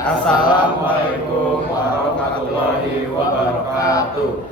Assalamualaikum warahmatullahi wabarakatuh.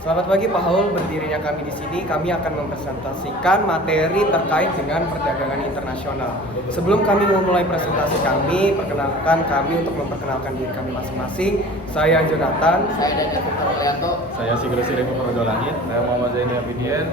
Selamat pagi Pak Haul, berdirinya kami di sini, kami akan mempresentasikan materi terkait dengan perdagangan internasional. Sebelum kami memulai presentasi kami, perkenalkan kami untuk memperkenalkan diri kami masing-masing. Saya Jonathan. Saya Daniel Victor Lianto. Saya Sigro Sirifu Langit. Saya Muhammad Zaini Abidian.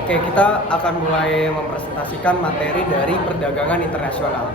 Oke, kita akan mulai mempresentasikan materi dari perdagangan internasional.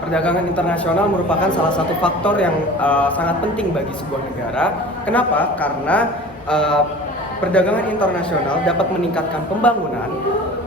Perdagangan internasional merupakan salah satu faktor yang sangat penting bagi sebuah negara. Kenapa? Karena perdagangan internasional dapat meningkatkan pembangunan,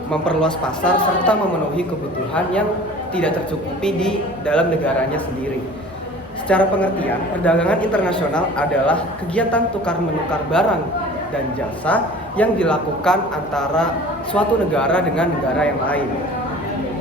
memperluas pasar, serta memenuhi kebutuhan yang tidak tercukupi di dalam negaranya sendiri. Secara pengertian, perdagangan internasional adalah kegiatan tukar-menukar barang dan jasa yang dilakukan antara suatu negara dengan negara yang lain.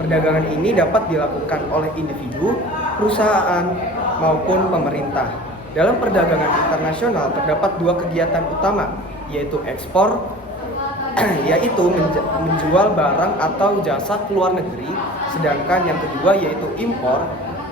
Perdagangan ini dapat dilakukan oleh individu, perusahaan, maupun pemerintah. Dalam perdagangan internasional terdapat dua kegiatan utama, yaitu ekspor, yaitu menjual barang atau jasa ke luar negeri, sedangkan yang kedua yaitu impor,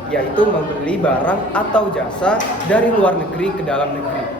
yaitu membeli barang atau jasa dari luar negeri ke dalam negeri.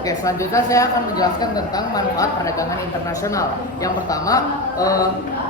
Oke, selanjutnya saya akan menjelaskan tentang manfaat perdagangan internasional. Yang pertama,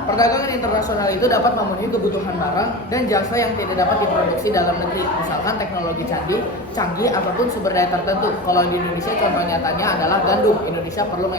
perdagangan internasional itu dapat memenuhi kebutuhan barang dan jasa yang tidak dapat diproduksi dalam negeri. Misalkan teknologi canggih ataupun sumber daya tertentu. Kalau di Indonesia contoh nyatanya adalah gandum. Indonesia perlu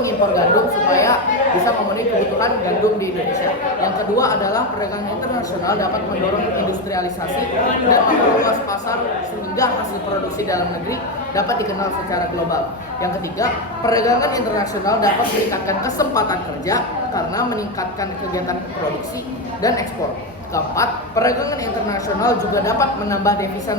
mengimpor gandum supaya bisa memenuhi kebutuhan gandum di Indonesia. Yang kedua adalah perdagangan internasional dapat mendorong industrialisasi dan memperluas pasar sehingga hasil produksi dalam negeri dapat dikenal secara global. Yang ketiga, perdagangan internasional dapat meningkatkan kesempatan kerja karena meningkatkan kegiatan produksi dan ekspor. Keempat, perdagangan internasional juga dapat menambah devisa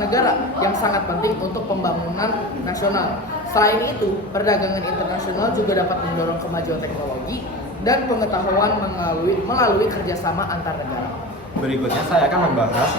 negara yang sangat penting untuk pembangunan nasional. Selain itu, perdagangan internasional juga dapat mendorong kemajuan teknologi dan pengetahuan melalui kerjasama antar negara. Berikutnya saya akan membahas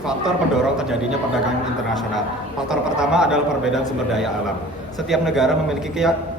faktor pendorong terjadinya perdagangan internasional. Faktor pertama adalah perbedaan sumber daya alam. Setiap negara memiliki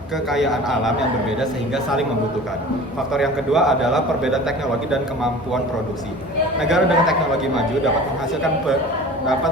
kekayaan alam yang berbeda sehingga saling membutuhkan. Faktor yang kedua adalah perbedaan teknologi dan kemampuan produksi. Negara dengan teknologi maju dapat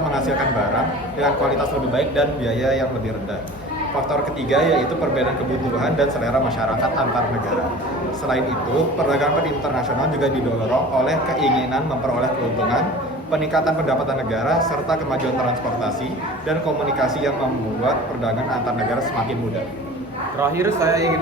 menghasilkan barang dengan kualitas lebih baik dan biaya yang lebih rendah. Faktor ketiga yaitu perbedaan kebutuhan dan selera masyarakat antar negara. Selain itu, perdagangan internasional juga didorong oleh keinginan memperoleh keuntungan, peningkatan pendapatan negara, serta kemajuan transportasi dan komunikasi yang membuat perdagangan antar negara semakin mudah. Terakhir, saya ingin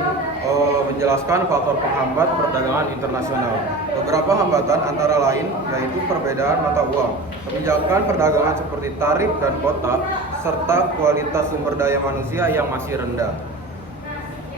menjelaskan faktor penghambat perdagangan internasional. Beberapa hambatan antara lain yaitu perbedaan mata uang, kebijakan perdagangan seperti tarif dan kuota, serta kualitas sumber daya manusia yang masih rendah.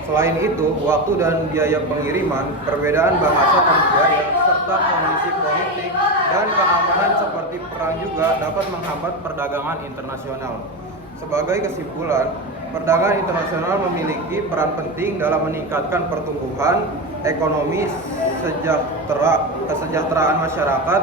Selain itu, waktu dan biaya pengiriman, perbedaan bahasa dan biaya, serta kondisi politik dan keamanan seperti perang juga dapat menghambat perdagangan internasional. Sebagai kesimpulan, perdagangan internasional memiliki peran penting dalam meningkatkan pertumbuhan ekonomi, kesejahteraan masyarakat,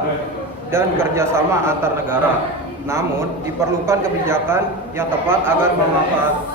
dan kerjasama antar negara. Namun, diperlukan kebijakan yang tepat agar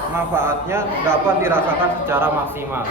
manfaatnya dapat dirasakan secara maksimal.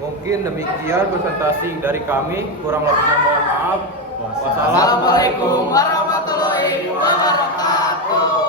Mungkin demikian presentasi dari kami. Kurang lebihnya mohon maaf. Wassalamualaikum warahmatullahi wabarakatuh.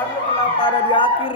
Kenapa ada di akhir?